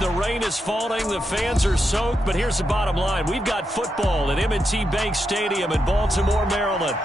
The rain is falling, the fans are soaked, but here's the bottom line. We've got football at M&T Bank Stadium in Baltimore, Maryland.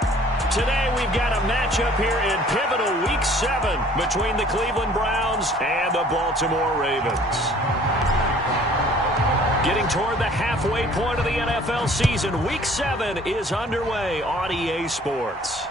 Today we've got a matchup here in pivotal Week 7 between the Cleveland Browns and the Baltimore Ravens. Getting toward the halfway point of the NFL season, Week 7 is underway on EA Sports.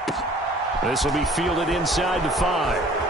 This will be fielded inside the 5.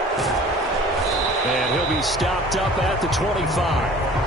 And he'll be stopped up at the 25.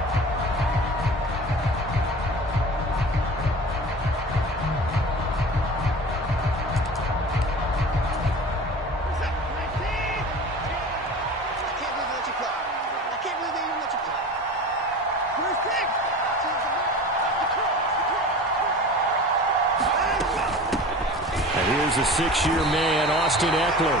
Here's a 6-year man, Austin Ekeler.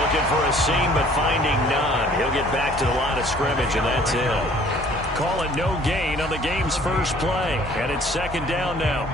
Looking for a seam, but finding none. He'll get back to the line of scrimmage, and that's it. Call it no gain on the game's first play, and it's second down now.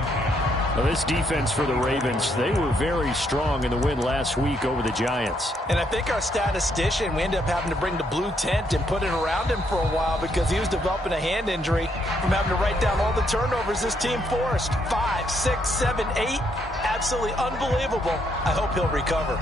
Well, this defense for the Ravens, they were very strong in the win last week over the Giants. And I think our statistician, we ended up having to bring the blue tent and put it around him for a while because he was developing a hand injury from having to write down all the turnovers this team forced. 5, 6, 7, 8. Absolutely unbelievable. I hope he'll recover.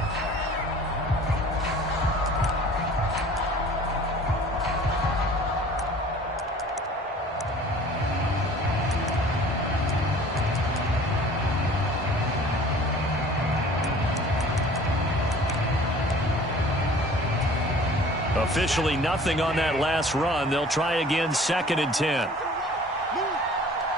Officially nothing on that last run. They'll try again, 2nd and 10.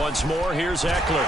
Once more, here's Ekeler.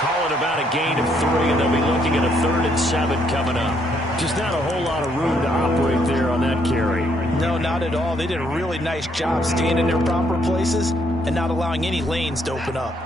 Call it about a gain of 3, and they'll be looking at a 3rd and 7 coming up. Just not a whole lot of room to operate there on that carry. No, not at all. They did a really nice job staying in their proper places and not allowing any lanes to open up.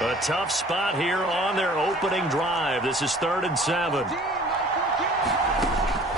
A tough spot here on their opening drive. This is 3rd and 7.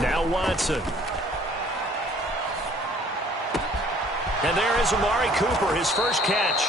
Now Watson. And there is Amari Cooper, his first catch.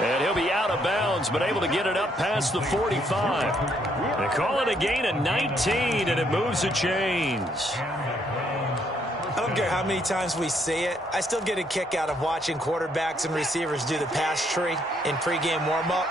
And he'll be out of bounds, but able to get it up past the 45. They call it a gain of 19, and it moves the chains. I don't care how many times we say it. I still get a kick out of watching quarterbacks and receivers do the pass tree in pregame warm-up.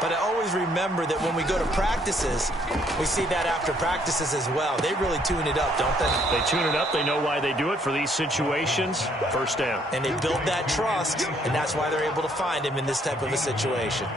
But I always remember that when we go to practices, we see that after practices as well. They really tune it up, don't they? They tune it up. They know why they do it for these situations. First down. And they build that trust, and that's why they're able to find him in this type of a situation.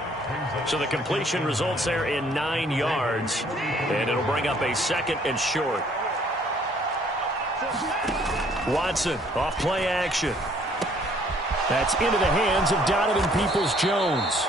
So the completion results there in 9 yards, and it'll bring up a 2nd and short. Watson off play action. That's into the hands of Donovan Peoples-Jones.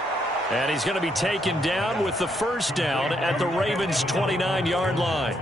And he's going to be taken down with the first down at the Ravens' 29-yard line.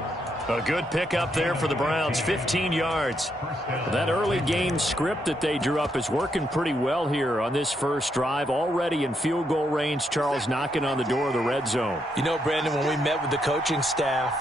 A good pickup there for the Browns, 15 yards. That early game script that they drew up is working pretty well here on this first drive. Already in field goal range, Charles knocking on the door of the red zone. You know, Brandon, when we met with the coaching staff,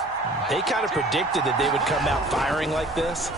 they kind of predicted that they would come out firing like this.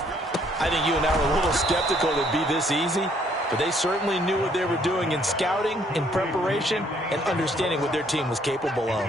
I think you and I were a little skeptical it would be this easy. But they certainly knew what they were doing in scouting, in preparation, and understanding what their team was capable of.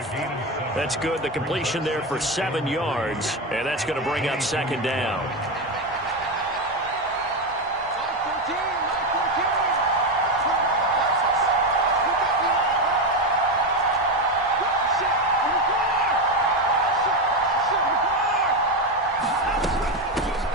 That's good. The completion there for 7 yards, and that's going to bring up 2nd down.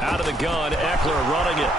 Out of the gun, Ekeler running it.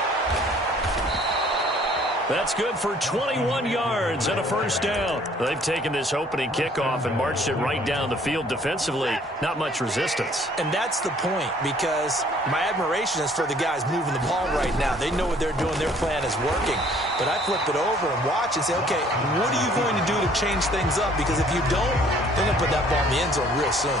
That's good for 21 yards and a first down. They've taken this opening kickoff and marched it right down the field defensively. Not much resistance. And that's the point, because my admiration is for the guys moving the ball right now. They know what they're doing. Their plan is working. But I flip it over and watch and say, okay, what are you going to do to change things up? Because if you don't, they're going to put that ball in the end zone real soon.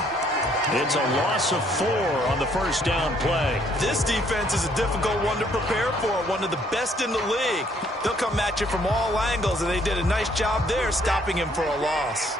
It's a loss of 4 on the first down play. This defense is a difficult one to prepare for, one of the best in the league. They'll come at you from all angles, and they did a nice job there stopping him for a loss.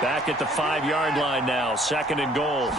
Back at the 5-yard line now, 2nd and goal.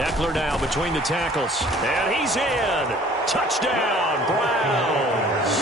Ekeler now between the tackles, and he's in. Touchdown, Browns.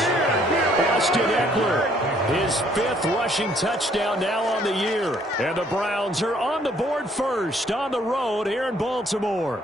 Austin Ekeler, His 5th rushing touchdown now on the year. And the Browns are on the board first on the road here in Baltimore.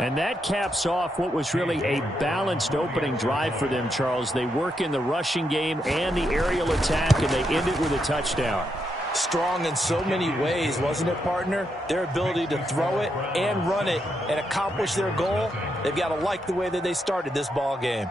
And that caps off what was really a balanced opening drive for them, Charles. They work in the rushing game and the aerial attack, and they end it with a touchdown. Strong in so many ways, wasn't it, partner? Their ability to throw it and run it and accomplish their goal, they've got to like the way that they started this ball game.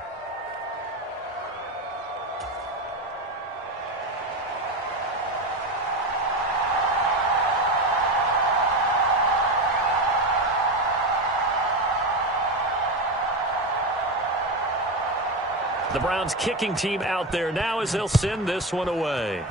The Browns kicking team out there now as they'll send this one away.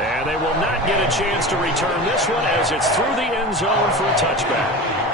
And they will not get a chance to return this one as it's through the end zone for a touchback.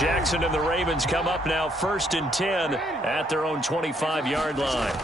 Jackson and the Ravens come up now 1st and 10 at their own 25-yard line.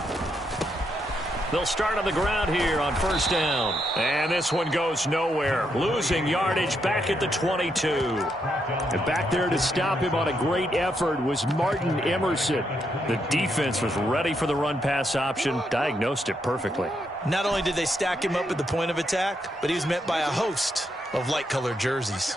They'll start on the ground here on 1st down. And this one goes nowhere. Losing yardage back at the 22. And back there to stop him on a great effort was Martin Emerson. The defense was ready for the run-pass option, diagnosed it perfectly. Not only did they stack him up at the point of attack, but he was met by a host of light-colored jerseys.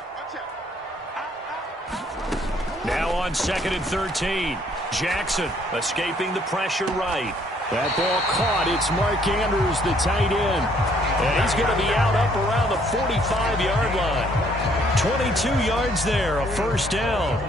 Now on 2nd and 13. Jackson escaping the pressure right. That ball caught. It's Mark Andrews, the tight end. And he's going to be out up around the 45-yard line. 22 yards there, a 1st down.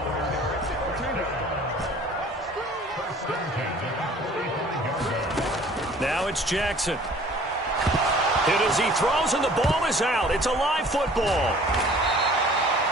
Now it's Jackson. Hit as he throws, and the ball is out. It's a live football.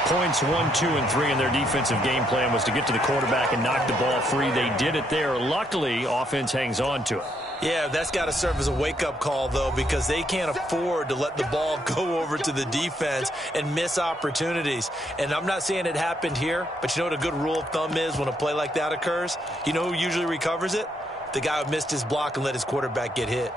Points 1, 2, and 3 in their defensive game plan was to get to the quarterback and knock the ball free. They did it there. Luckily, offense hangs on to it. Yeah, that's got to serve as a wake-up call, though, because they can't afford to let the ball go over to the defense and miss opportunities. And I'm not saying it happened here, but you know what a good rule of thumb is when a play like that occurs? You know who usually recovers it? The guy who missed his block and let his quarterback get hit.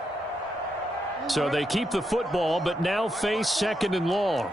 So they keep the football, but now face 2nd and long.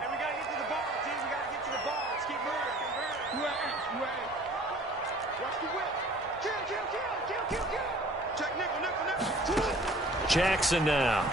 Jackson now.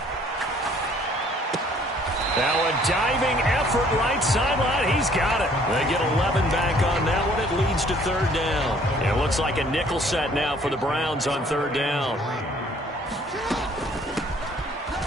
Now a diving effort right sideline. He's got it. They get 11 back on that one. It leads to 3rd down. It looks like a nickel set now for the Browns on 3rd down.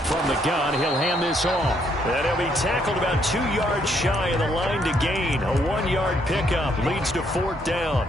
From the gun, he'll hand this off. And he'll be tackled about 2 yards shy of the line to gain. A 1-yard pickup leads to 4th down.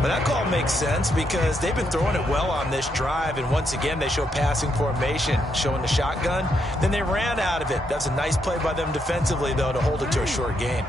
But that call makes sense because they've been throwing it well on this drive, and once again they show passing formation, showing the shotgun. Then they ran out of it. That's a nice play by them defensively, though, to hold it to a short gain.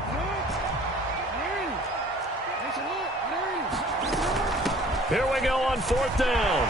Here we go on 4th down.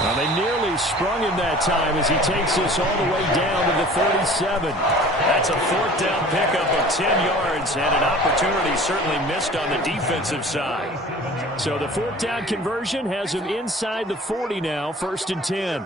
Well, they nearly sprung him that time as he takes this all the way down to the 37. That's a 4th down pickup of 10 yards and an opportunity certainly missed on the defensive side. So the 4th down conversion has him inside the 40 now, 1st and 10.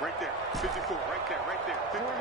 Right there, 54, right there, right there. 54.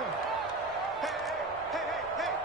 Hey.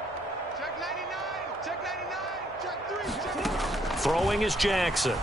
Check 99, check 3, check 4. Throwing is Jackson.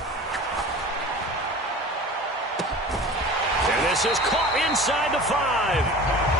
This is caught inside the 5.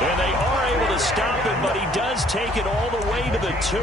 And they are able to stop him, but he does take it all the way to the 2.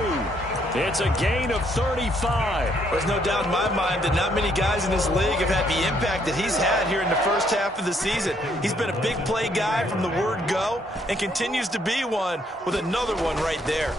It's a gain of 35. There's no doubt in my mind that not many guys in this league have had the impact that he's had here in the first half of the season. He's been a big play guy from the word go and continues to be one with another one right there.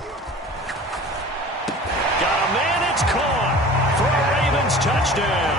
Got a man, it's caught for a Ravens touchdown.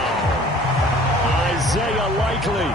Isaiah Likely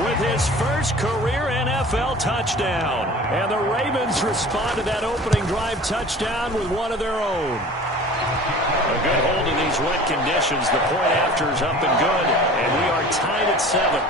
with his first career NFL touchdown. And the Ravens respond to that opening drive touchdown with one of their own. A good hold in these wet conditions. The point after is up and good, and we are tied at 7.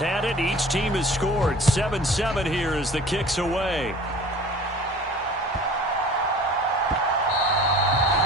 had it. Each team has scored. 7-7 here as the kick's away.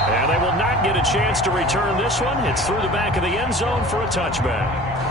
And they will not get a chance to return this one. It's through the back of the end zone for a touchback.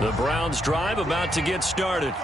The Browns drive about to get started.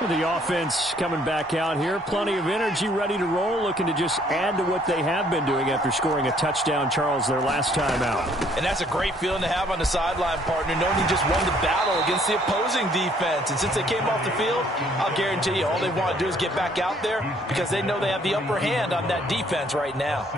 The offense coming back out here. Plenty of energy, ready to roll, looking to just add to what they have been doing after scoring a touchdown, Charles, their last time out. And that's a great feeling to have on the sideline, partner, knowing you just won the battle against the opposing defense. And since they came off the field, I'll guarantee you all they want to do is get back out there because they know they have the upper hand on that defense right now.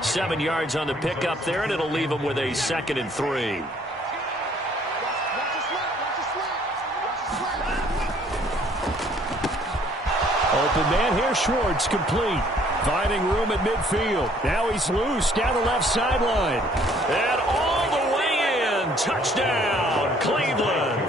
7 yards on the pickup there, and it'll leave them with a 2nd and 3. Open man here, Schwartz, complete. Finding room at midfield. Now he's loose down the left sideline. And all the way in. Touchdown, Cleveland.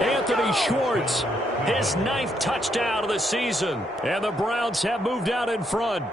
Anthony Schwartz, his 9th touchdown of the season. And the Browns have moved out in front.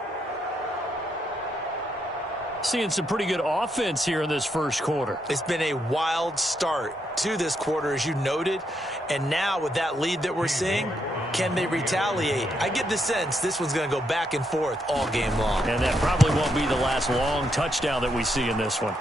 Seeing some pretty good offense here in this first quarter. It's been a wild start to this quarter, as you noted. And now with that lead that we're seeing, can they retaliate? I get the sense this one's going to go back and forth all game long. And that probably won't be the last long touchdown that we see in this one.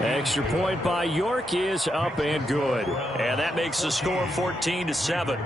Extra point by York is up and good. And that makes the score 14-7.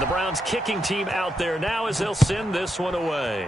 The Browns kicking team out there now as they'll send this one away.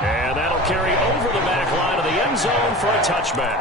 And that'll carry over the back line of the end zone for a touchback.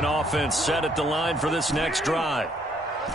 Offense set at the line for this next drive.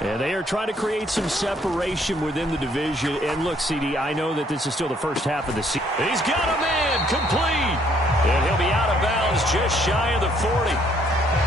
And they are trying to create some separation within the division. And look, CD, I know that this is still the first half of the season. He's got a man complete. And he'll be out of bounds just shy of the 40.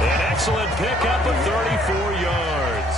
An excellent pickup of 34 yards.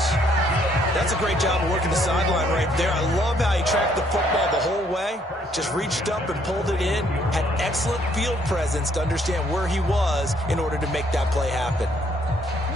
That's a great job of working the sideline right there. I love how he tracked the football the whole way. Just reached up and pulled it in. Had excellent field presence to understand where he was in order to make that play happen.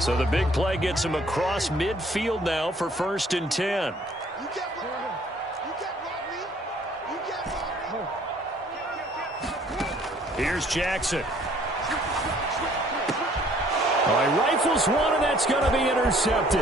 So the big play gets him across midfield now for 1st and 10. Here's Jackson. All right, rifles one, and that's going to be intercepted.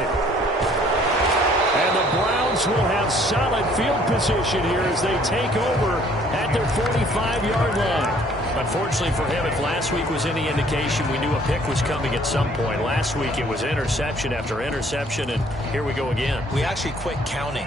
And the Browns will have solid field position here as they take over at their 45-yard line. Unfortunately for him, if last week was any indication, we knew a pick was coming at some point. Last week it was interception after interception, and here we go again. We actually quit counting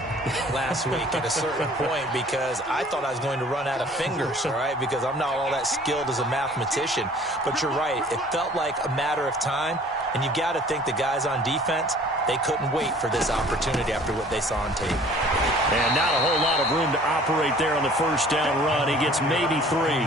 last week at a certain point because I thought I was going to run out of fingers, all right, because I'm not all that skilled as a mathematician. But you're right. It felt like a matter of time, and you got to think the guys on defense, they couldn't wait for this opportunity after what they saw on tape. And not a whole lot of room to operate there on the first down run. He gets maybe 3.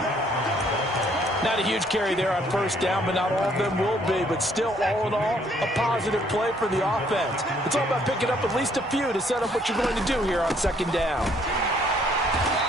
Not a huge carry there on first down, but not all of them will be. But still, all in all, a positive play for the offense. It's all about picking up at least a few to set up what you're going to do here on 2nd down.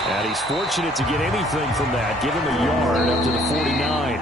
And he's fortunate to get anything from that. Give him a yard up to the 49.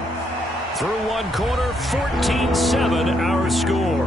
Through one quarter, 14-7 our score.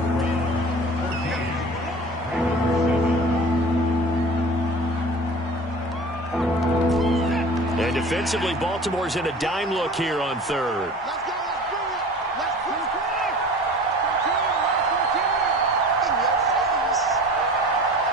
And defensively, Baltimore's in a dime look here on 3rd.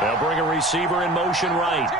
They'll bring a receiver in motion right.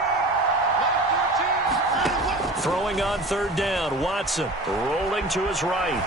Throwing on 3rd down, Watson rolling to his right.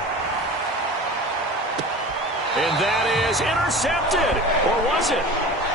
And that is intercepted. Or was it?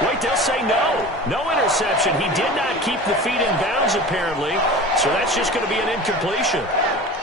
Wait, they'll say no. No interception. He did not keep the feet in bounds, apparently, so that's just going to be an incompletion.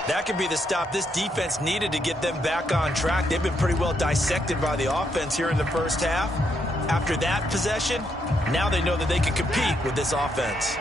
That could be the stop this defense needed to get them back on track. They've been pretty well dissected by the offense here in the first half. After that possession, now they know that they can compete with this offense.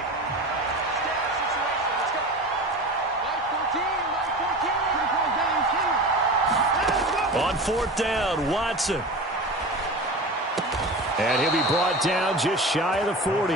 On fourth down, Watson. And he'll be brought down just shy of the 40.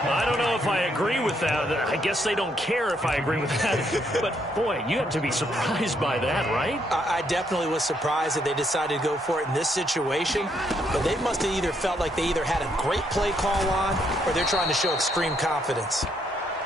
I don't know if I agree with that. I guess they don't care if I agree with that. But, boy, you have to be surprised by that, right? I definitely was surprised that they decided to go for it in this situation. But they must have either felt like they either had a great play call on or they're trying to show extreme confidence.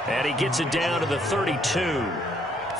And he gets it down to the 32.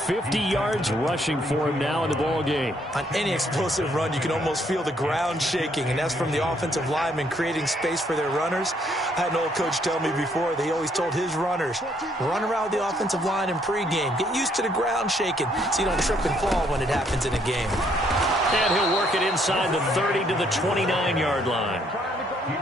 50 yards rushing for him now in the ball game. On any explosive run, you can almost feel the ground shaking, and that's from the offensive linemen creating space for their runners. I had an old coach tell me before, they always told his runners, run around the offensive line in pregame. Get used to the ground shaking so you don't trip and fall when it happens in a game. And he'll work it inside the 30 to the 29-yard line.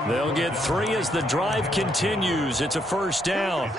They'll get 3 as the drive continues. It's a first down.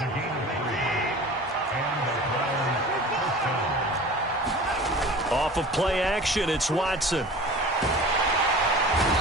Off of play action, it's Watson.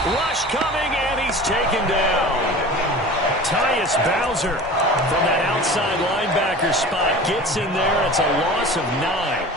Rush coming, and he's taken down. Tyus Bowser from that outside linebacker spot gets in there. It's a loss of 9.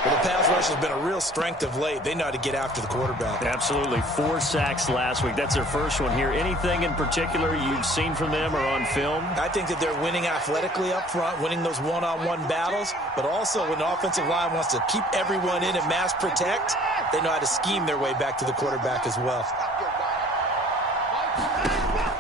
Well, the pass rush has been a real strength of late. They know how to get after the quarterback. Absolutely. 4 sacks last week. That's their first one here. Anything in particular you've seen from them or on film? I think that they're winning athletically up front, winning those one-on-one battles, but also when the offensive line wants to keep everyone in and mass protect, they know how to scheme their way back to the quarterback as well.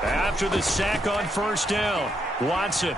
After the sack on first down, Watson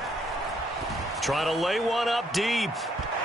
trying to lay one up deep.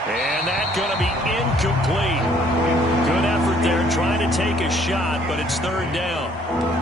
And that's going to be incomplete. Good effort there trying to take a shot, but it's third down.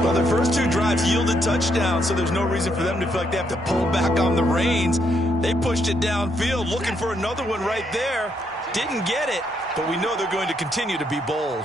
Well, their first 2 drives yielded touchdowns, so there's no reason for them to feel like they have to pull back on the reins. They pushed it downfield, looking for another one right there. Didn't get it, but we know they're going to continue to be bold.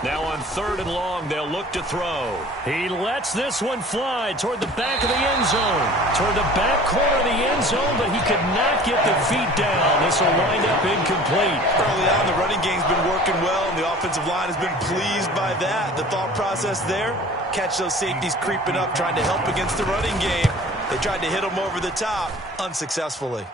Now on third and long, they'll look to throw. He lets this one fly toward the back of the end zone. Toward the back corner of the end zone, but he could not get the feet down. This will wind up incomplete. Early on, the running game's been working well, and the offensive line has been pleased by that. The thought process there, catch those safeties creeping up, trying to help against the running game. They tried to hit him over the top, unsuccessfully.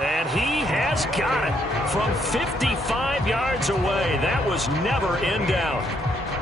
And he has got it from 55 yards away. That was never in doubt.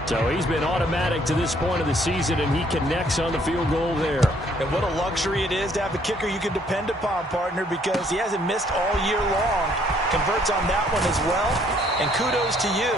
So he's been automatic to this point of the season, and he connects on the field goal there. And what a luxury it is to have a kicker you can depend upon, partner, because he hasn't missed all year long. Converts on that one as well. And kudos to you.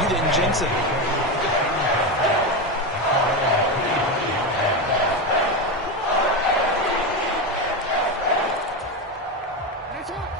You didn't jinx it.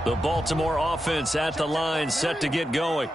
The Baltimore offense at the line, set to get going.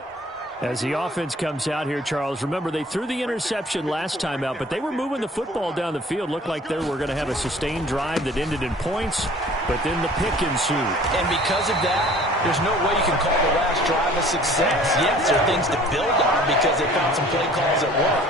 As the offense comes out here, Charles, remember they threw the interception last time out, but they were moving the football down the field. Looked like they were going to have a sustained drive that ended in points, but then the pick ensued. And because of that, there's no way you can call the last drive a success. Yes, there are things to build on because they found some play calls that work.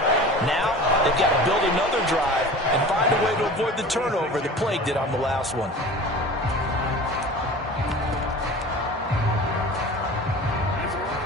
Now, they've got to build another drive and find a way to avoid the turnover that plagued it on the last one.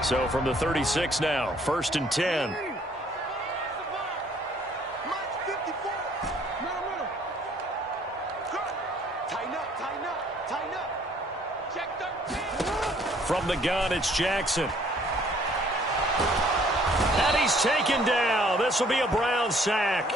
So from the 36 now, 1st and 10. From the gun, it's Jackson. And he's taken down. This will be a Brown sack.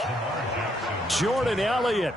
Jordan Elliott.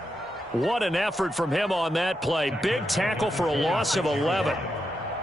What an effort from him on that play. Big tackle for a loss of 11.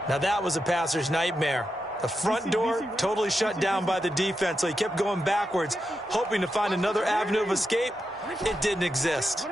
Now that was a passer's nightmare. The front door totally shut down by the defense, so he kept going backwards, hoping to find another avenue of escape. It didn't exist.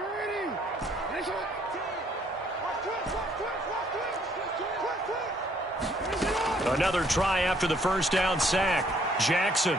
Another try after the first down sack. Jackson.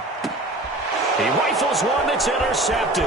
He rifles one that's intercepted.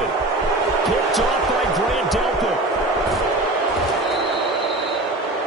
Picked off by Grant Delpit.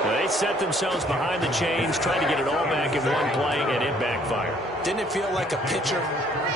They set themselves behind the chains, tried to get it all back in one play, and it backfired. Didn't it feel like a pitcher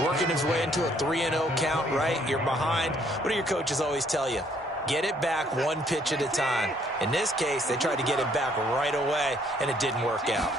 working his way into a 3-0 count, right? You're behind. What do your coaches always tell you? Get it back one pitch at a time. In this case, they tried to get it back right away, and it didn't work out.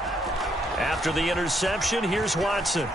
After the interception, here's Watson.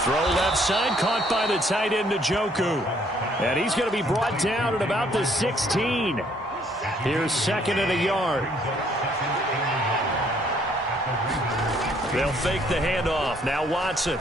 Throw left side, caught by the tight end, Njoku. And he's going to be brought down at about the 16. Here's 2nd and a yard. They'll fake the handoff. Now Watson.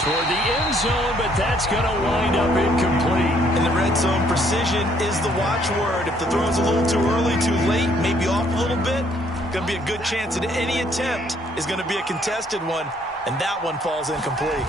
Toward the end zone, but that's going to wind up incomplete. In the red zone, precision is the watchword. If the throw's a little too early, too late, maybe off a little bit, going to be a good chance that any attempt is going to be a contested one, and that one falls incomplete.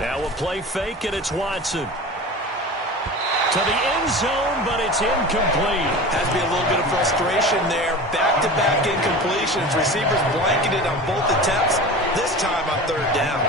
Now a play fake, and it's Watson. To the end zone, but it's incomplete. Has to be a little bit of frustration there. Back-to-back incompletions. Receivers blanketed on both attempts, this time on 3rd down.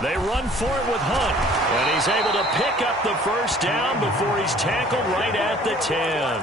They run for it with Hunt, and he's able to pick up the 1st down before he's tackled right at the 10.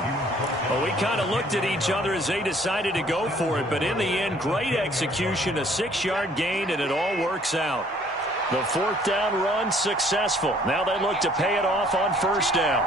Well, we kind of looked at each other as they decided to go for it, but in the end, great execution, a 6-yard gain, and it all works out. The 4th down run successful. Now they look to pay it off on 1st down.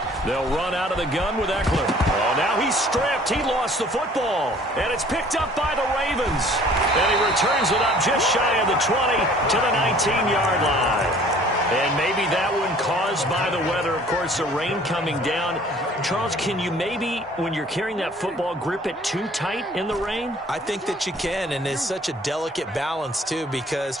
They'll run out of the gun with Eckler. Oh, now he's stripped. He lost the football. And it's picked up by the Ravens. And he returns it up just shy of the 20 to the 19-yard line. And maybe that one caused by the weather. Of course, the rain coming down. Charles, can you maybe, when you're carrying that football, grip it too tight in the rain? I think that you can, and it's such a delicate balance, too, because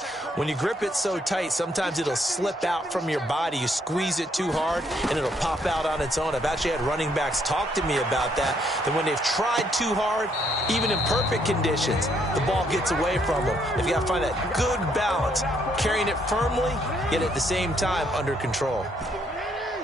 when you grip it so tight, sometimes it'll slip out from your body. You squeeze it too hard, and it'll pop out on its own. I've actually had running backs talk to me about that when they've tried too hard, even in perfect conditions, the ball gets away from them. They've got to find that good balance, carrying it firmly, yet at the same time under control.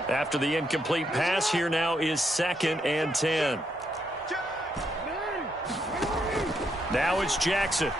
After the incomplete pass, here now is 2nd and 10. Now it's Jackson.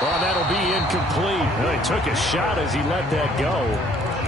Well, that'll be incomplete. Well, he took a shot as he let that go.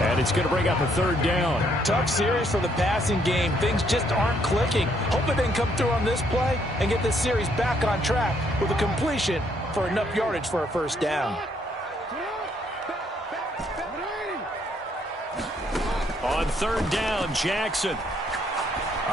And it's going to bring up a 3rd down. Tough series for the passing game. Things just aren't clicking. Hoping they can come through on this play and get this series back on track with a completion for enough yardage for a 1st down. On 3rd down, Jackson.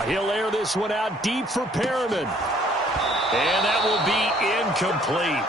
He'll air this one out deep for Perriman. And that will be incomplete.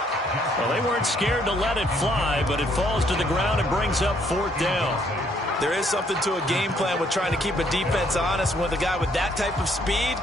Well, they weren't scared to let it fly, but it falls to the ground and brings up 4th down. There is something to a game plan with trying to keep a defense honest. With a guy with that type of speed,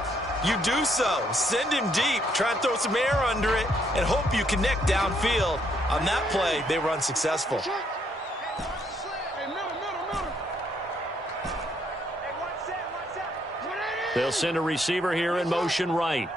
you do so. Send him deep. Try and throw some air under it and hope you connect downfield. On that play, they were unsuccessful. They'll send a receiver here in motion right.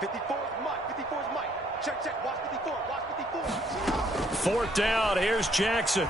54 is Mike. 54 is Mike. Check, check. Watch 54. Watch 54. 4th down. Here's Jackson.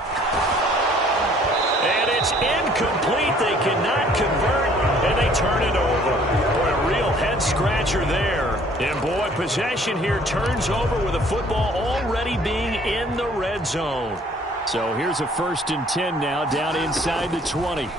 And it's incomplete. They cannot convert, and they turn it over. Boy, a real head-scratcher there. And, boy, possession here turns over with the football already being in the red zone. So here's a 1st and 10 now down inside the 20.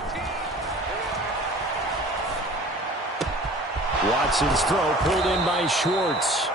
Watson's throw pulled in by Schwartz.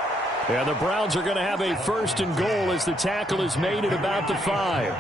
And the Browns are going to have a 1st and goal as the tackle is made at about the 5.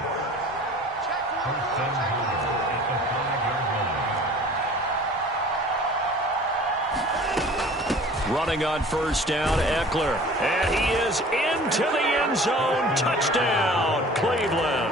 Running on 1st down, Eckler. And he is into the end zone. Touchdown, Cleveland.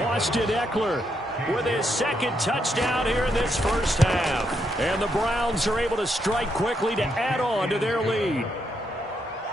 Austin Eckler with his 2nd touchdown here in this 1st half. And the Browns are able to strike quickly to add on to their lead.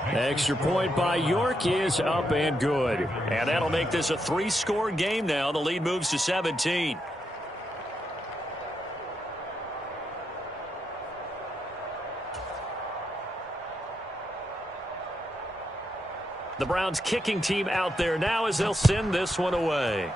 Extra point by York is up and good. And that'll make this a 3-score game now. The lead moves to 17. The Browns kicking team out there now as they'll send this one away.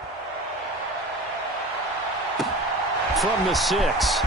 From the 6.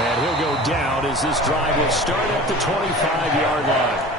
And he'll go down as this drive will start at the 25-yard line.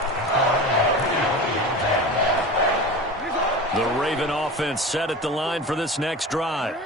The Raven offense set at the line for this next drive.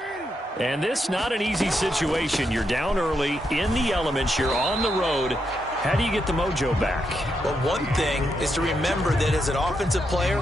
And this not an easy situation. You're down early, in the elements, you're on the road. How do you get the mojo back? Well, one thing is to remember that as an offensive player,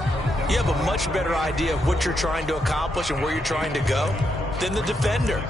you have a much better idea of what you're trying to accomplish and where you're trying to go than the defender.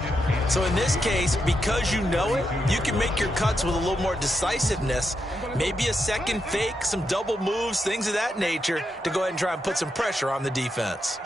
So in this case, because you know it, you can make your cuts with a little more decisiveness, maybe a second fake, some double moves, things of that nature, to go ahead and try and put some pressure on the defense.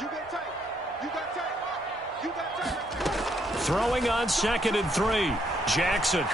Throwing on 2nd and 3, Jackson.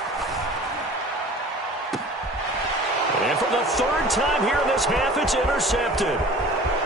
And for the 3rd time here in this half, it's intercepted.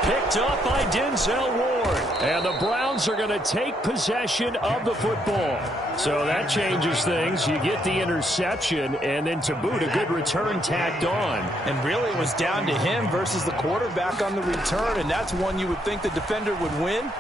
Picked up by Denzel Ward. And the Browns are going to take possession of the football. So that changes things. You get the interception, and then to boot, a good return tacked on. And really, it was down to him versus the quarterback on the return, and that's one you would think the defender would win.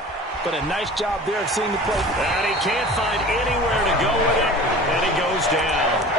But a nice job there of seeing the play. And he can't find anywhere to go with it, and he goes down.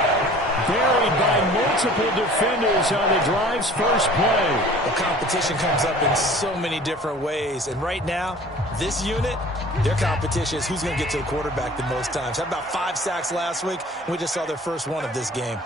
Buried by multiple defenders on the drive's first play. The competition comes up in so many different ways. And right now, this unit, their competition is who's going to get to the quarterback the most times. Had about 5 sacks last week, and we just saw their first one of this game.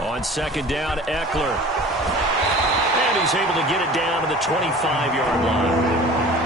On 2nd down, Eckler. And he's able to get it down to the 25-yard line.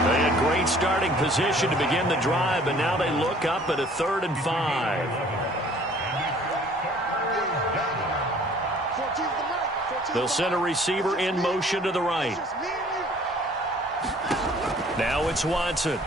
They had great starting position to begin the drive, but now they look up at a 3rd and 5. They'll send a receiver in motion to the right. Now it's Watson.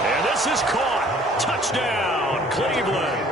And this is caught. Touchdown, Cleveland.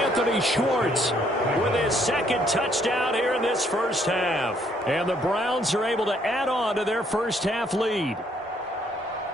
Anthony Schwartz with his 2nd touchdown here in this first half. And the Browns are able to add on to their first half lead.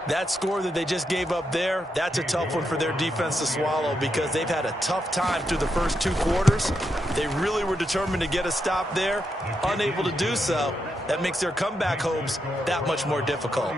That score that they just gave up there, that's a tough one for their defense to swallow because they've had a tough time through the first 2 quarters. They really were determined to get a stop there, unable to do so. That makes their comeback hopes that much more difficult.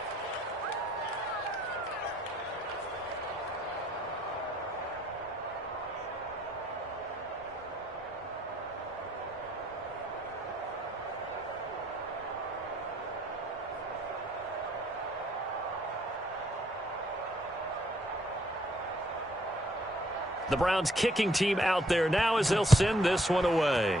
The Browns kicking team out there now as they'll send this one away.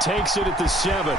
Takes it at the 7.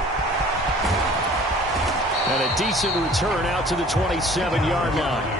And a decent return out to the 27-yard line.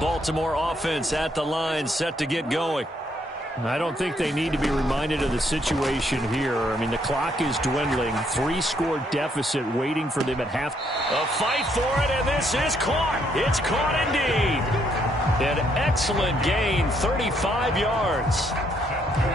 Baltimore offense at the line, set to get going. I don't think they need to be reminded of the situation here. I mean, the clock is dwindling. 3-score deficit waiting for them at half. A fight for it, and this is caught. It's caught indeed. An excellent gain, 35 yards.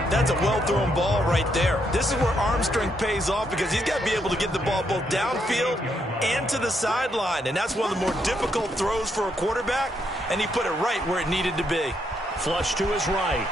That's a well-thrown ball right there. This is where arm strength pays off because he's got to be able to get the ball both downfield and to the sideline. And that's one of the more difficult throws for a quarterback, and he put it right where it needed to be. Flush to his right.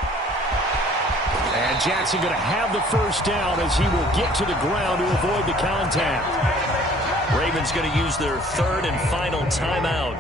And Jackson going to have the first down as he will get to the ground to avoid the contact. Ravens going to use their 3rd and final timeout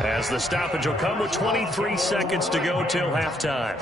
as the stoppage will come with 23 seconds to go till halftime.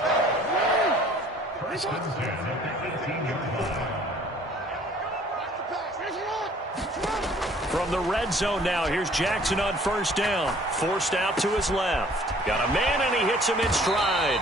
From the red zone now, here's Jackson on 1st down. Forced out to his left. Got a man, and he hits him in stride.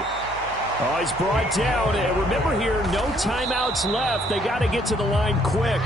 Oh, he's brought down. And remember here, no timeouts left. They got to get to the line quick.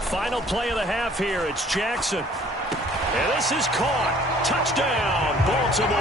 Final play of the half here. It's Jackson. And this is caught. Touchdown, Baltimore.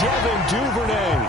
Devin Duvernay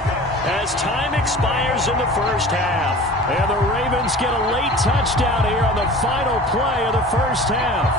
as time expires in the first half. And the Ravens get a late touchdown here on the final play of the first half.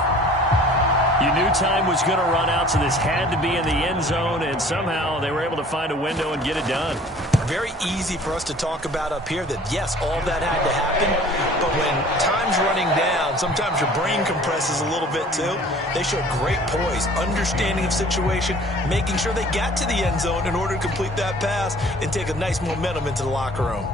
You knew time was going to run out, so this had to be in the end zone, and somehow they were able to find a window and get it done. Very easy for us to talk about up here that, yes, all that had to happen, but when time's running down, sometimes your brain compresses a little bit too. They showed great poise, understanding of situation, making sure they got to the end zone in order to complete that pass and take a nice momentum into the locker room.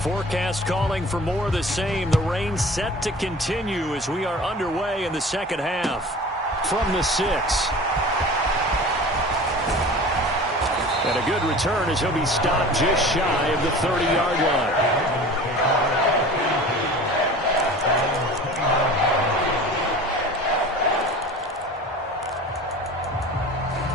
Forecast calling for more of the same. The rain set to continue as we are underway in the second half. From the 6. And a good return as he'll be stopped just shy of the 30-yard line.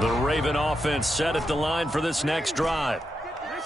The Raven offense set at the line for this next drive.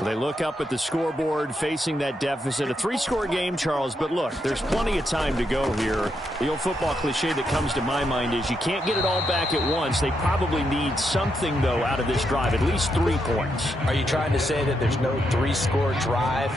They look up at the scoreboard facing that deficit. A 3-score game, Charles, but look, there's plenty of time to go here. The old football cliche that comes to my mind is you can't get it all back at once. They probably need something, though, out of this drive, at least 3 points. Are you trying to say that there's no 3-score drive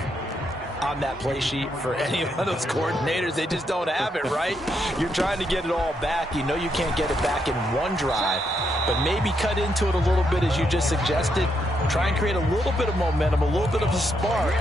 on that play sheet for any of those coordinators? They just don't have it, right? You're trying to get it all back. You know you can't get it back in one drive, but maybe cut into it a little bit as you just suggested. Try and create a little bit of momentum, a little bit of a spark,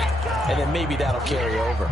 and then maybe that'll carry over.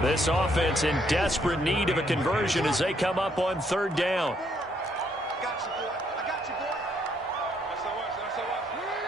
This offense in desperate need of a conversion as they come up on 3rd down.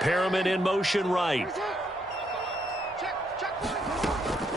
Perriman in motion right.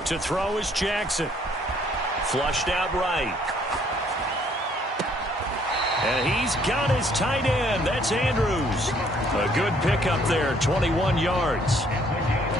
To throw is Jackson. Flushed out right. And he's got his tight end. That's Andrews. A good pickup there, 21 yards.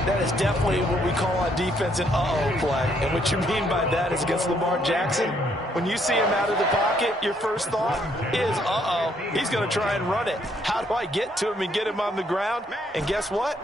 That is definitely what we call on defense an uh-oh play. And what you mean by that is against Lamar Jackson, when you see him out of the pocket, your first thought is, uh-oh, he's going to try and run it. How do I get to him and get him on the ground? And guess what?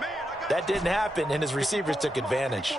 That didn't happen, and his receivers took advantage.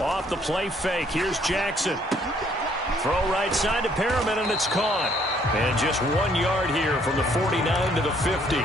Off the play fake, here's Jackson. Throw right side to Perriman, and it's caught. And just 1 yard here from the 49 to the 50.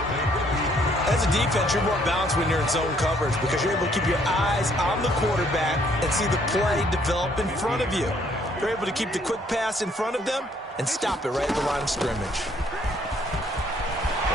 As a defense, you're more balanced when you're in zone coverage because you're able to keep your eyes on the quarterback and see the play develop in front of you. You're able to keep the quick pass in front of them and stop it right at the line of scrimmage.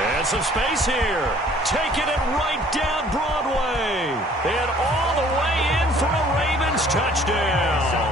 And some space here. Taking it right down Broadway. And all the way in for a Ravens touchdown.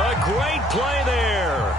A great play there.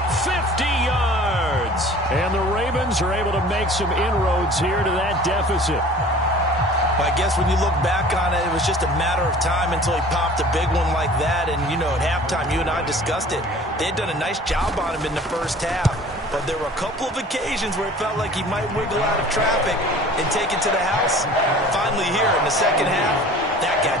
50 yards. And the Ravens are able to make some inroads here to that deficit. I guess when you look back on it, it was just a matter of time until he popped a big one like that. And, you know, at halftime, you and I discussed it. They had done a nice job on him in the first half. But there were a couple of occasions where it felt like he might wiggle out of traffic and take it to the house. Finally here in the second half, that got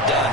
done.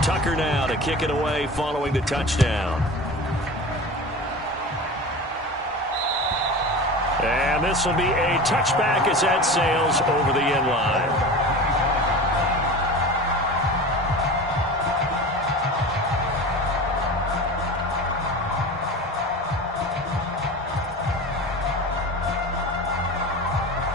Tucker now to kick it away following the touchdown. And this will be a touchback as that sails over the end line.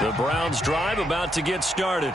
The Browns drive about to get started.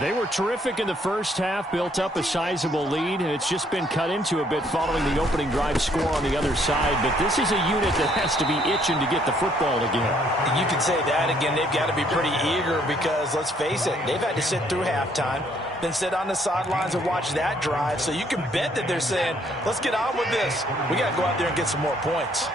They were terrific in the first half, built up a sizable lead, and it's just been cut into a bit following the opening drive score on the other side. But this is a unit that has to be itching to get the football again. You can say that again. They've got to be pretty eager because, let's face it, they've had to sit through halftime, then sit on the sidelines and watch that drive. So you can bet that they're saying, let's get on with this. We got to go out there and get some more points.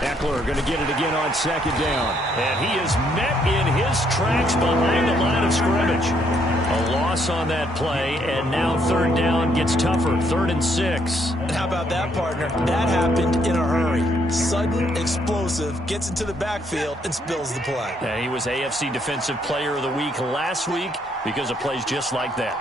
Eckler going to get it again on second down. And he is met in his tracks behind the line of scrimmage. A loss on that play, and now third down gets tougher. 3rd and 6. And how about that, partner? That happened in a hurry. Sudden, explosive, gets into the backfield and spills the play. And he was AFC Defensive Player of the Week last week because of plays just like that.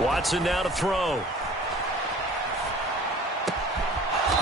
Watson now to throw.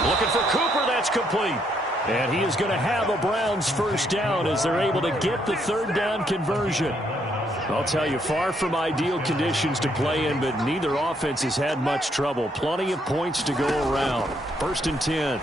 Looking for Cooper, that's complete. And he is going to have a Browns first down as they're able to get the third down conversion. I'll tell you, far from ideal conditions to play in, but neither offense has had much trouble. Plenty of points to go around. 1st and 10.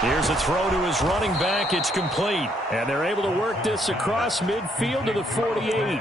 Here's a throw to his running back. It's complete. And they're able to work this across midfield to the 48.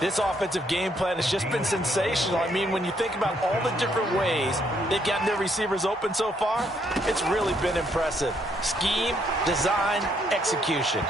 This offensive game plan has just been sensational. I mean, when you think about all the different ways they've gotten their receivers open so far, it's really been impressive. Scheme, design, execution.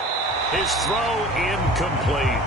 His throw incomplete.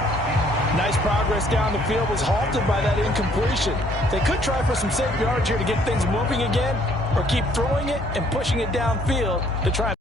Nice progress down the field was halted by that incompletion. They could try for some safe yards here to get things moving again, or keep throwing it and pushing it downfield to try.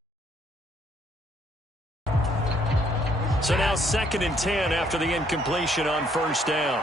So now 2nd and 10 after the incompletion on first down.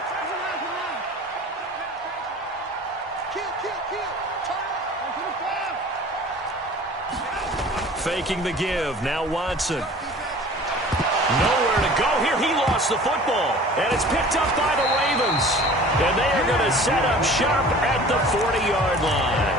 Faking the give. Now Watson. Nowhere to go here. He lost the football. And it's picked up by the Ravens. And they are going to set up shop at the 40-yard line.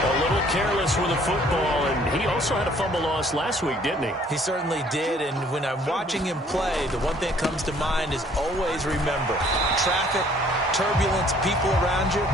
A little careless with the football, and he also had a fumble loss last week, didn't he? He certainly did, and when I'm watching him play, the one thing that comes to mind is always remember, traffic, turbulence, people around you,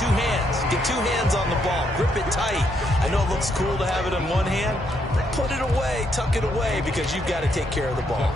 2 hands. Get 2 hands on the ball. Grip it tight. I know it looks cool to have it in one hand, but put it away, tuck it away, because you've got to take care of the ball.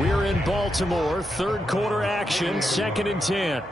We're in Baltimore, 3rd quarter action, 2nd and 10.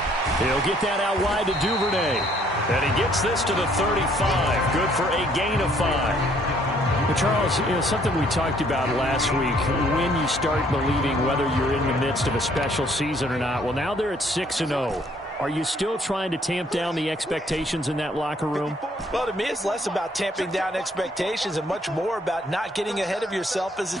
He'll get that out wide to Duvernay. And he gets this to the 35. Good for a gain of 5. But Charles, something we talked about last week, when you start believing whether you're in the midst of a special season or not. Well, now they're at 6-0. Are you still trying to tamp down the expectations in that locker room? Well, to me, it's less about tamping down expectations and much more about not getting ahead of yourself as a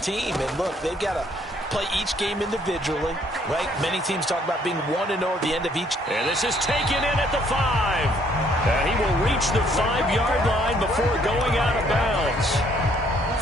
team. And look, they've got to play each game individually, right? Many teams talk about being 1-0 at the end of each. And this is taken in at the 5. And he will reach the 5-yard line before going out of bounds.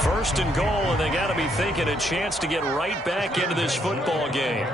1st and goal, and they got to be thinking a chance to get right back into this football game.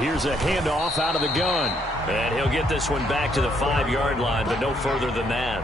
Here's a handoff out of the gun. And he'll get this one back to the 5-yard line, but no further than that.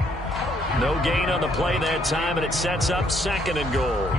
No gain on the play that time, and it sets up 2nd and goal.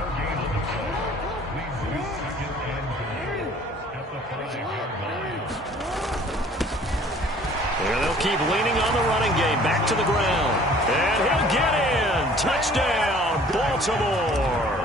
And they'll keep leaning on the running game. Back to the ground. And he'll get in. Touchdown, Baltimore.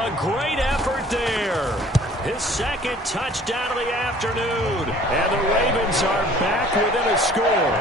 A great effort there. His 2nd touchdown of the afternoon. And the Ravens are back within a score.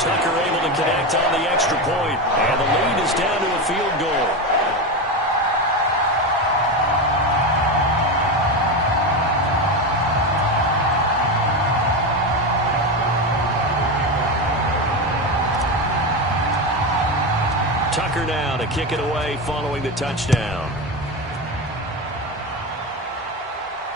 Tucker able to connect on the extra point. And the lead is down to a field goal. Tucker now to kick it away following the touchdown.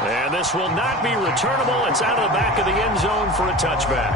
And this will not be returnable. It's out of the back of the end zone for a touchback.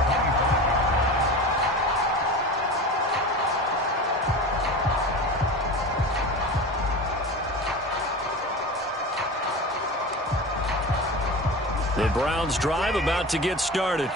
The Browns drive about to get started.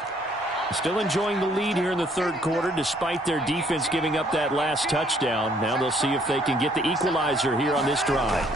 Still enjoying the lead here in the 3rd quarter despite their defense giving up that last touchdown. Now they'll see if they can get the equalizer here on this drive.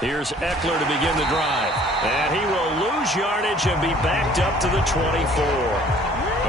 Here's Eckler to begin the drive. And he will lose lose yardage and be backed up to the 24.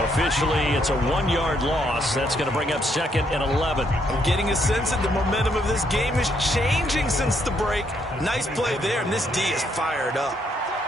Officially, it's a 1-yard loss. That's going to bring up 2nd and 11. I'm getting a sense that the momentum of this game is changing since the break. Nice play there, and this D is fired up.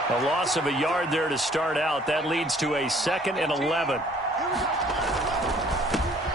A loss of a yard there to start out. That leads to a 2nd and 11.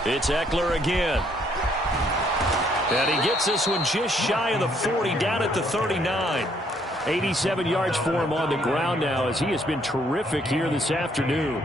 It's Ekeler again. And he gets this one just shy of the 40, down at the 39. 87 yards for him on the ground now, as he has been terrific here this afternoon.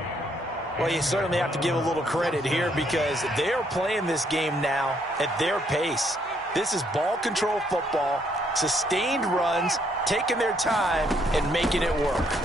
Well, you certainly have to give a little credit here because they are playing this game now at their pace. This is ball control football, sustained runs, taking their time and making it work.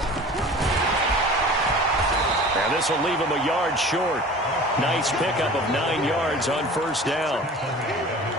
And this will leave him a yard short. Nice pickup of 9 yards on first down.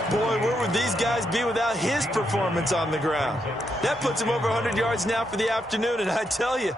Boy, where would these guys be without his performance on the ground? That puts him over 100 yards now for the afternoon, and I tell you,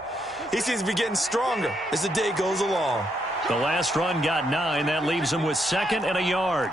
he seems to be getting stronger as the day goes along. The last run got 9. That leaves him with 2nd and a yard.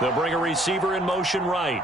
They'll bring a receiver in motion right.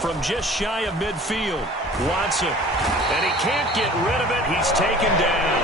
From just shy of midfield, Watson. And he can't get rid of it. He's taken down.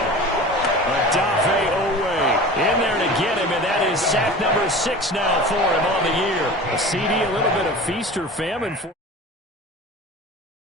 Odafe Oweh in there to get him, and that is sack number 6 now for him on the year. A CD, a little bit of feast or famine for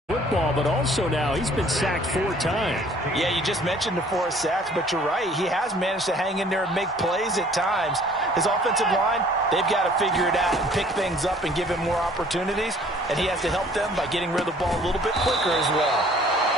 football, but also now he's been sacked 4 times. Yeah, you just mentioned the 4 sacks, but you're right. He has managed to hang in there and make plays at times. His offensive line, they've got to figure it out and pick things up and give him more opportunities, and he has to help them by getting rid of the ball a little bit quicker as well.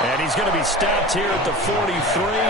And he's going to be stopped here at the 43,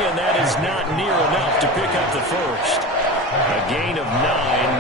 and that is not near enough to pick up the first. A gain of 9,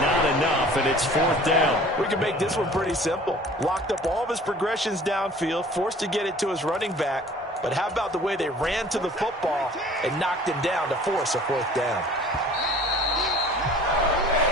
not enough, and it's 4th down. We can make this one pretty simple. Locked up all of his progressions downfield, forced to get it to his running back. But how about the way they ran to the football and knocked him down to force a 4th down?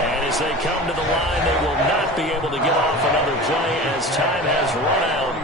And as they come to the line, they will not be able to get off another play as time has run out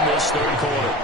on this 3rd quarter.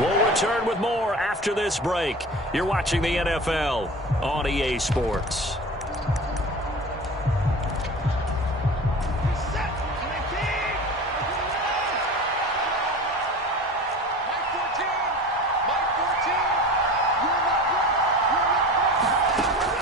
We'll return with more after this break. You're watching the NFL on EA Sports.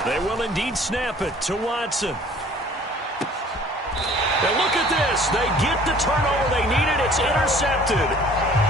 They will indeed snap it to Watson. And look at this. They get the turnover they needed. It's intercepted.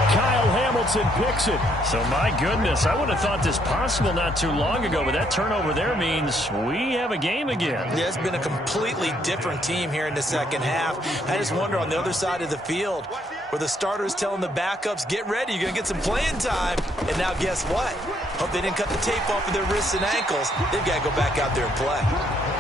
Kyle Hamilton picks it. So, my goodness, I would have thought this possible not too long ago, but that turnover there means we have a game again. Yeah, it's been a completely different team here in the second half. I just wonder on the other side of the field where the starters telling the backups, get ready, you're going to get some playing time. And now guess what? Hope they didn't cut the tape off of their wrists and ankles. They've got to go back out there and play.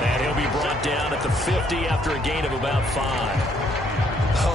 And he'll be brought down at the 50 after a gain of about 5.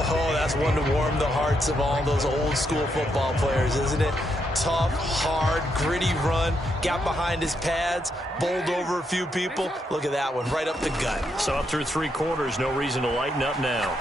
Oh, that's one to warm the hearts of all those old school football players, isn't it? Tough, hard, gritty run, got behind his pads, bowled over a few people. Look at that one, right up the gut. So up through 3 quarters, no reason to lighten up now.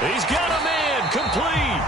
He's got a man, complete.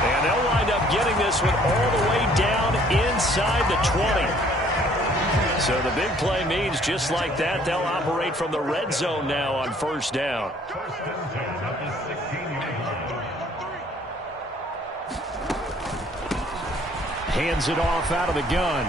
And they'll wind up getting this one all the way down inside the 20. So the big play means just like that, they'll operate from the red zone now on first down. Hands it off out of the gun.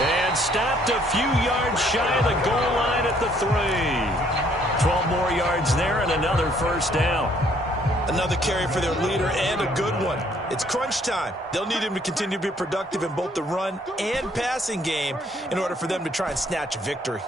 And stopped a few yards shy of the goal line at the 3. 12 more yards there and another first down. Another carry for their leader and a good one. It's crunch time. They'll need him to continue to be productive in both the run and passing game in order for them to try and snatch a victory.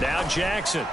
Now Jackson.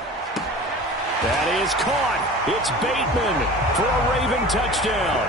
That is caught. It's Bateman for a Raven touchdown.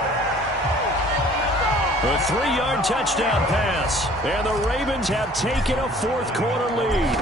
A 3-yard touchdown pass. And the Ravens have taken a 4th quarter lead.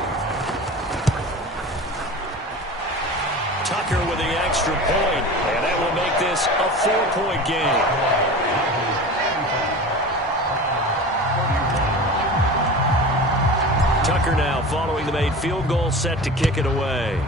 Tucker with the extra point, and that will make this a 4-point game. Tucker now following the made field goal, set to kick it away.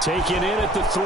Taken in at the 3.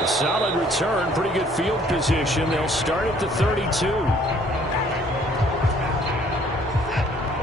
A solid return, pretty good field position. They'll start at the 32.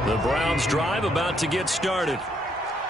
The Browns drive about to get started.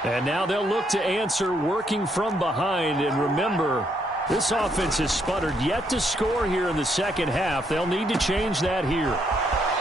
And now they'll look to answer working from behind. And remember, this offense has sputtered yet to score here in the second half. They'll need to change that here.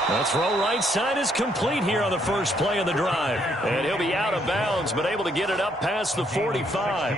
The throw right side is complete here on the first play of the drive. And he'll be out of bounds, but able to get it up past the 45.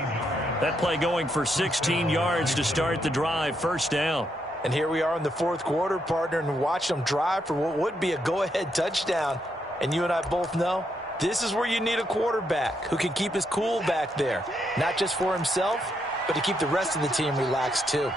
That play going for 16 yards to start the drive, first down. And here we are in the fourth quarter, partner, and watch them drive for what would be a go-ahead touchdown. And you and I both know this is where you need a quarterback who can keep his cool back there. Not just for himself, but to keep the rest of the team relaxed too.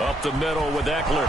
Up the middle with Eckler.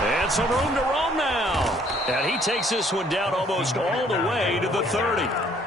And some room to roam now. And he takes this one down almost all the way to the 30.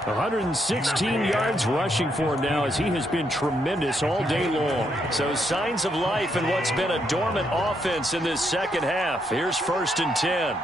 116 yards rushing for him now as he has been tremendous all day long. So signs of life in what's been a dormant offense in this second half. Here's 1st and 10.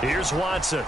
Here's Watson.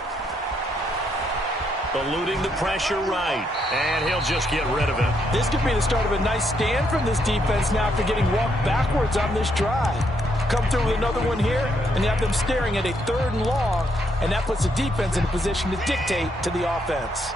Eluding the pressure right. And he'll just get rid of it. This could be the start of a nice stand from this defense now after getting walked backwards on this drive. Come through with another one here, and you have them staring at a 3rd and long, and that puts the defense in a position to dictate to the offense.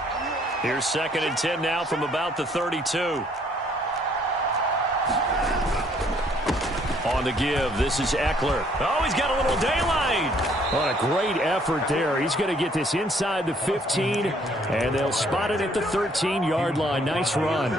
Here's 2nd and 10 now from about the 32. On the give, this is Eckler. Oh, he's got a little daylight. What a great effort there. He's going to get this inside the 15, and they'll spot it at the 13-yard line. Nice run.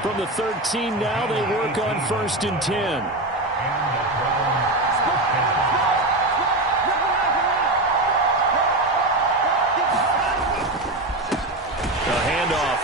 From the 13 now, they work on 1st and 10.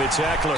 It's Eckler,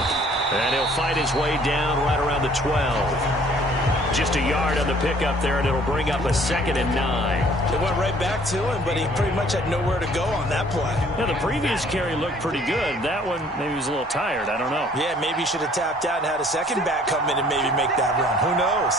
and he'll fight his way down right around the 12. Just a yard on the pickup there, and it'll bring up a 2nd and 9. It went right back to him, but he pretty much had nowhere to go on that play. Yeah, the previous carry looked pretty good. That one, maybe he was a little tired. I don't know. Yeah, maybe he should have tapped out and had a second back come in and maybe make that run. Who knows?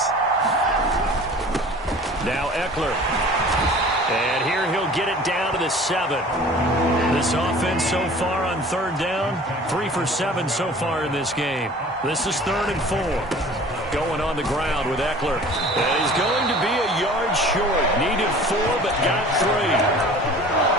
Now Eckler. And here he'll get it down to the 7. This offense so far on 3rd down, 3 for 7 so far in this game. This is 3rd and 4. Going on the ground with Eckler. And he's going to be a yard short. Needed 4, but got 3.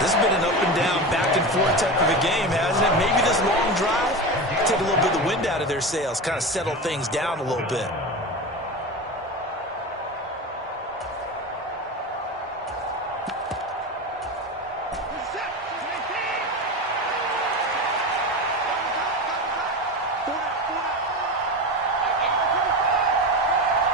This has been an up and down, back and forth type of a game, hasn't it? Maybe this long drive, take a little bit of the wind out of their sails, kind of settle things down a little bit.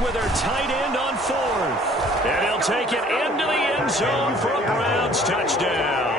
With their tight end on 4th. And he'll take it into the end zone for a Browns touchdown.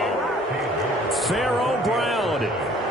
Pharaoh Brown,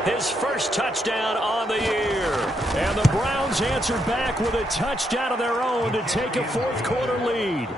his first touchdown on the year. And the Browns answered back with a touchdown of their own to take a 4th quarter lead.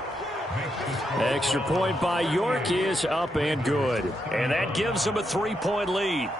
Extra point by York is up and good. And that gives them a 3-point lead.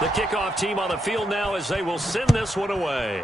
The kickoff team on the field now as they will send this one away.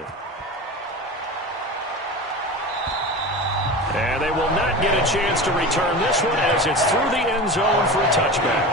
And they will not get a chance to return this one as it's through the end zone for a touchback.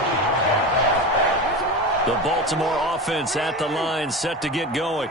The Baltimore offense at the line set to get going.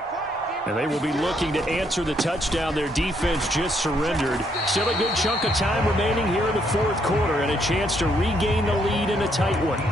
And they will be looking to answer the touchdown their defense just surrendered. Still a good chunk of time remaining here in the 4th quarter and a chance to regain the lead in a tight one.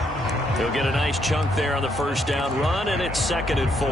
He'll get a nice chunk there on the 1st down run, and it's 2nd and 4.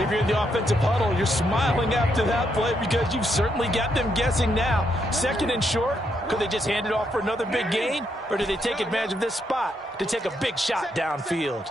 If you're in the offensive huddle, you're smiling after that play because you've certainly got them guessing now. 2nd and short, could they just hand it off for another big gain? Or do they take advantage of this spot to take a big shot downfield?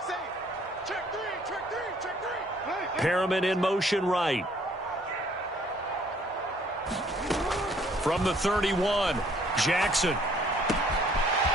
Perriman in motion right. From the 31, Jackson.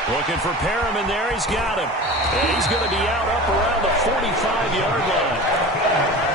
Looking for Perriman there. He's got him. And he's going to be out up around the 45-yard line.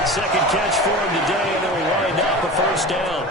Second catch for him today, and they'll wind up a 1st down.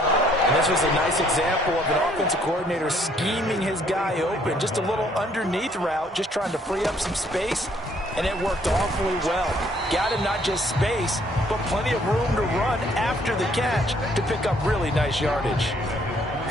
And this was a nice example of an offensive coordinator scheming his guy open. Just a little underneath route, just trying to free up some space, and it worked awfully well. Got him not just space, but plenty of room to run after the catch to pick up really nice yardage.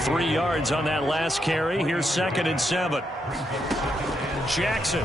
3 yards on that last carry. Here's 2nd and 7. Jackson.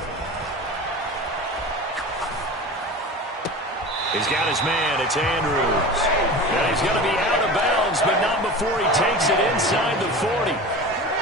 He's got his man. It's Andrews. And he's going to be out of bounds, but not before he takes it inside the 40.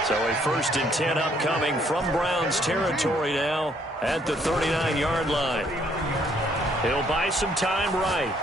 So a 1st and 10 upcoming from Browns territory now at the 39-yard line. He'll buy some time right.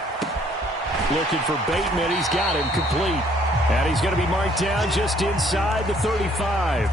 Looking for Bateman. He's got him complete. And he's going to be marked down just inside the 35.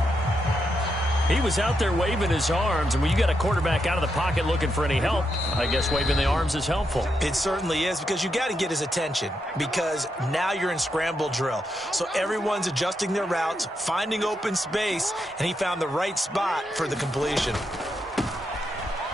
He was out there waving his arms, and when you got a quarterback out of the pocket looking for any help, I guess waving the arms is helpful. It certainly is, because you got to get his attention, because now you're in scramble drill. So everyone's adjusting their routes, finding open space, and he found the right spot for the completion.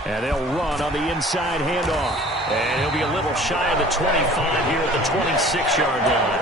And they'll run on the inside handoff. And he'll be a little shy of the 25 here at the 26-yard line.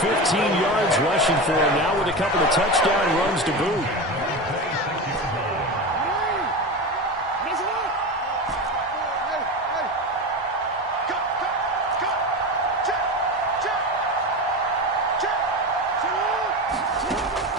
115 yards rushing for him now with a couple of touchdown runs to boot.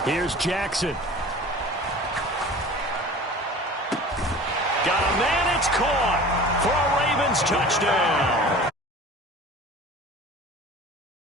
Here's Jackson. Got a man, it's caught for a Ravens touchdown.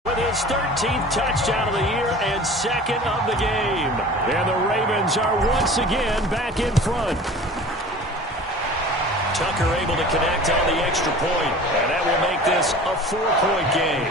With his 13th touchdown of the year and 2nd of the game. And the Ravens are once again back in front. Tucker able to connect on the extra point, and that will make this a 4-point game.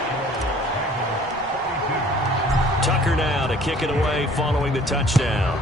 Tucker now to kick it away following the touchdown.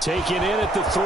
Taken in at the 3.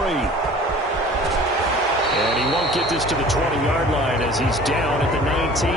And he won't get this to the 20-yard line as he's down at the 19.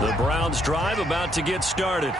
The Browns drive about to get started.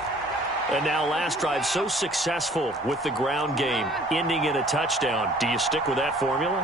And now last drive so successful with the ground game, ending in a touchdown. Do you stick with that formula?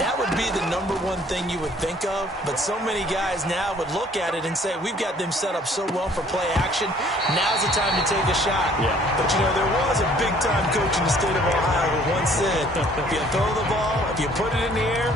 That would be the number one thing you would think of, but so many guys now would look at it and say, we've got them set up so well for play action. Now's the time to take a shot. Yeah. But, you know, there was a big-time coach in the state of Ohio who once said, if you throw the ball, if you put it in the air,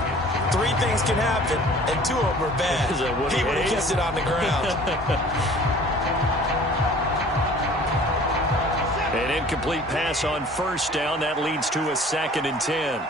3 things can happen, and 2 of them are bad. He would have kept it on the ground. An incomplete pass on 1st down. That leads to a 2nd and 10.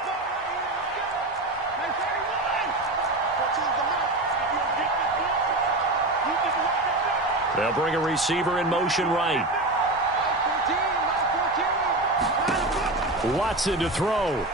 They'll bring a receiver in motion right. Watson to throw.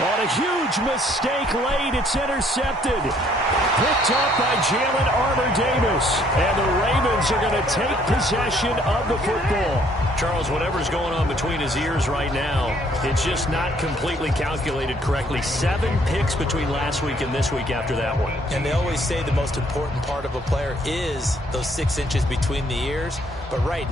On a huge mistake late, it's intercepted. Picked up by Jalen Armour-Davis. And the Ravens are going to take possession of the football. Charles, whatever's going on between his ears right now, it's just not completely calculated correctly. 7 picks between last week and this week after that one. And they always say the most important part of a player is those 6 inches between the ears. But right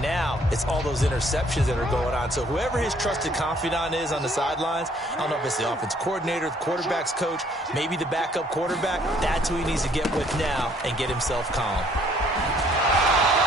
now, it's all those interceptions that are going on. So whoever his trusted confidant is on the sidelines, I don't know if it's the offense coordinator, the quarterback's coach, maybe the backup quarterback, that's who he needs to get with now and get himself calm.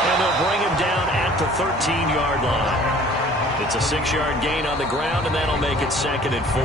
And they'll bring him down at the 13-yard line. It's a 6-yard gain on the ground, and that'll make it 2nd and 4.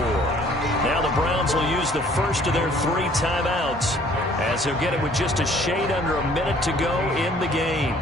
Now the Browns will use the first of their 3 timeouts as they'll get it with just a shade under a minute to go in the game.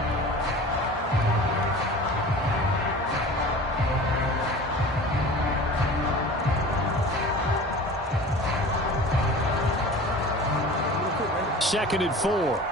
Second and 4.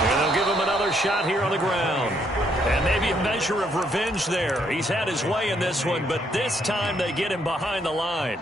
And they'll give him another shot here on the ground. And maybe a measure of revenge there. He's had his way in this one, but this time they get him behind the line.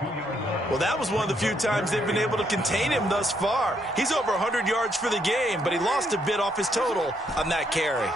Well, that was one of the few times they've been able to contain him thus far. He's over 100 yards for the game, but he lost a bit off his total on that carry.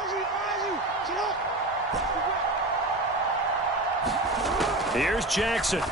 Here's Jackson.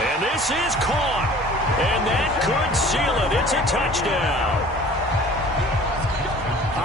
And this is caught. And that could seal it. It's a touchdown.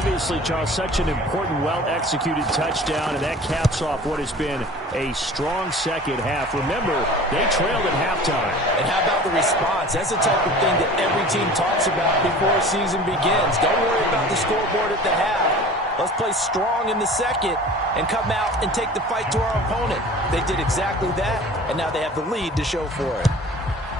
Obviously, Charles, such an important, well-executed touchdown, and that caps off what has been a strong second half. Remember, they trailed at halftime. And how about the response? That's the type of thing that every team talks about before a season begins. Don't worry about the scoreboard at the half. Let's play strong in the second and come out and take the fight to our opponent. They did exactly that, and now they have the lead to show for it.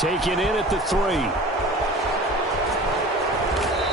Taken in at the 3.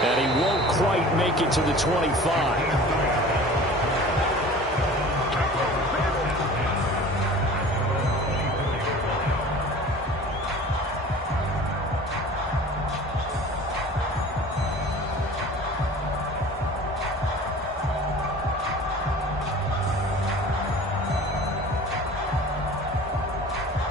And he won't quite make it to the 25.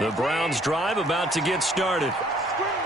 The Browns drive about to get started.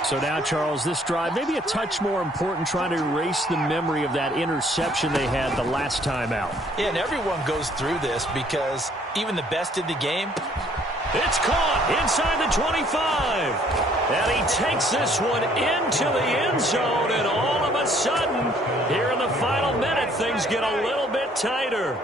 So now, Charles, this drive maybe a touch more important, trying to erase the memory of that interception they had the last time out. Yeah, and everyone goes through this because even the best in the game. It's caught inside the 25. And he takes this one into the end zone, and all of a sudden, here in the final minute, things get a little bit tighter.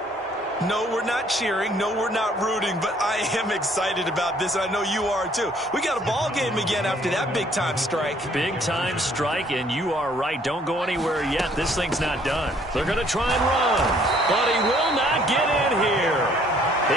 No, we're not cheering. No, we're not rooting, but I am excited about this, and I know you are too. We got a ball game again after that big-time strike. Big-time strike, and you are right. Don't go anywhere yet. This thing's not done. They're going to try and run, but he will not get in here.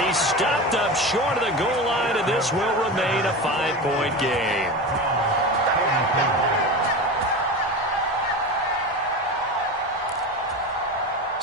He's stopped up short of the goal line, and this will remain a 5-point game.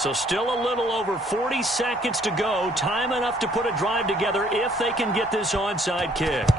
So still a little over 40 seconds to go. Time enough to put a drive together if they can get this onside kick.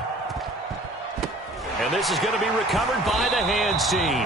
And this is going to be recovered by the hand seam.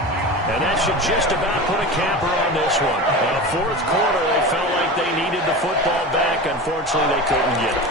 And that should just about put a capper on this one. In the fourth quarter, they felt like they needed the football back. Unfortunately, they couldn't get it.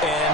And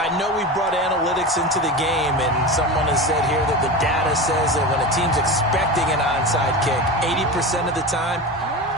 I know we brought analytics into the game, and someone has said here that the data says that when a team's expecting an onside kick, 80% of the time,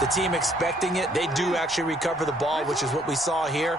the team expecting it, they do actually recover the ball, which is what we saw here.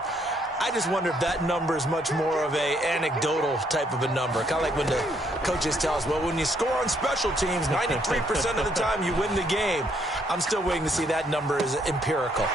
I just wonder if that number is much more of a anecdotal type of a number. Kind of like when the coaches tell us, well, when you score on special teams, 93% of the time you win the game. I'm still waiting to see that number is empirical.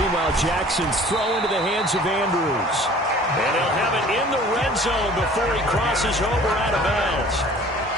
Meanwhile, Jackson's throw into the hands of Andrews. And he'll have it in the red zone before he crosses over out of bounds.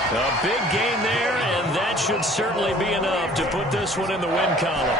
A big gain there, and that should certainly be enough to put this one in the win column.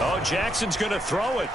Oh, Jackson's going to throw it.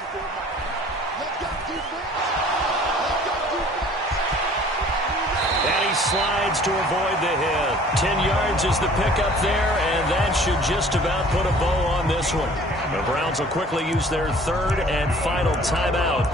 And he slides to avoid the hit. 10 yards is the pickup there, and that should just about put a bow on this one. The Browns will quickly use their third and final timeout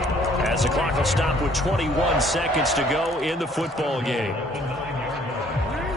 as the clock will stop with 21 seconds to go in the football game.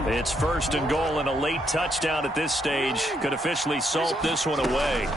It's first and goal, and a late touchdown at this stage could officially salt this one away.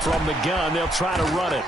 From the gun, they'll try to run it.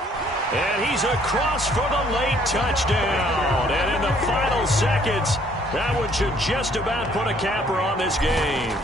And he's across for the late touchdown. And in the final seconds, that one should just about put a capper on this game.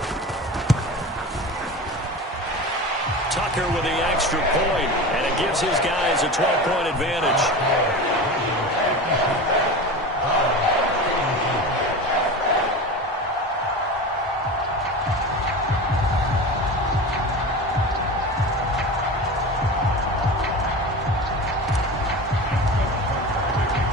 Tucker with the extra point, and it gives his guys a 12-point advantage.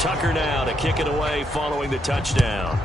Tucker now to kick it away following the touchdown.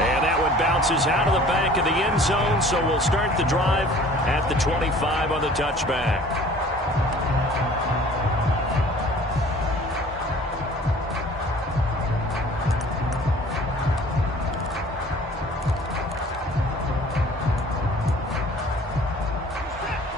And that one bounces out of the back of the end zone, so we'll start the drive at the 25 on the touchback.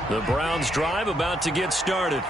The Browns drive about to get started.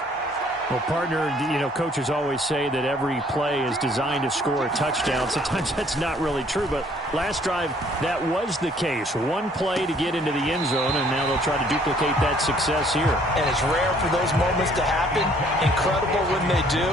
Well, partner, coaches always say that every play is designed to score a touchdown. Sometimes that's not really true, but last drive, that was the case. One play to get into the end zone, and now they'll try to duplicate that success here. And it's rare for those moments to happen. Incredible when they do.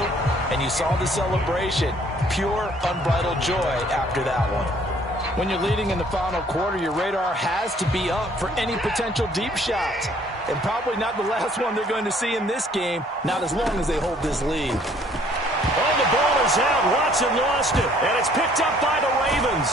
And you saw the celebration. Pure, unbridled joy after that one. When you're leading in the final quarter, your radar has to be up for any potential deep shots. And probably not the last one they're going to see in this game, not as long as they hold this lead. Oh, the ball is out. Watson lost it, and it's picked up by the Ravens.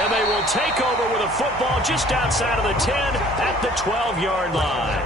And they will take over with a football just outside of the 10 at the 12-yard line.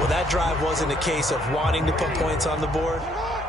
Well, that drive wasn't a case of wanting to put points on the board.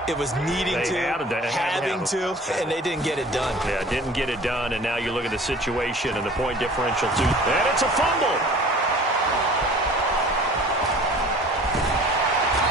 It was needing to, having to, and they didn't get it done. Yeah, didn't get it done, and now you look at the situation and the point differential, too. And it's a fumble.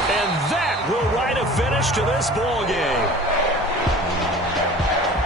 And that will write a finish to this ball game.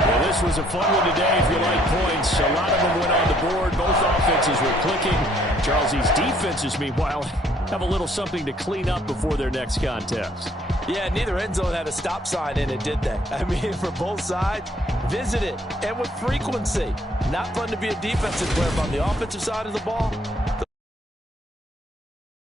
Well, this was a fun one today if you like points. A lot of them went on the board. Both offenses were clicking. Charles, these defenses, meanwhile, have a little something to clean up before their next contest. Yeah, neither end zone had a stop sign in it, did they? I mean, for both sides, visit it, and with frequency. Not fun to be a defensive player, but on the offensive side of the ball,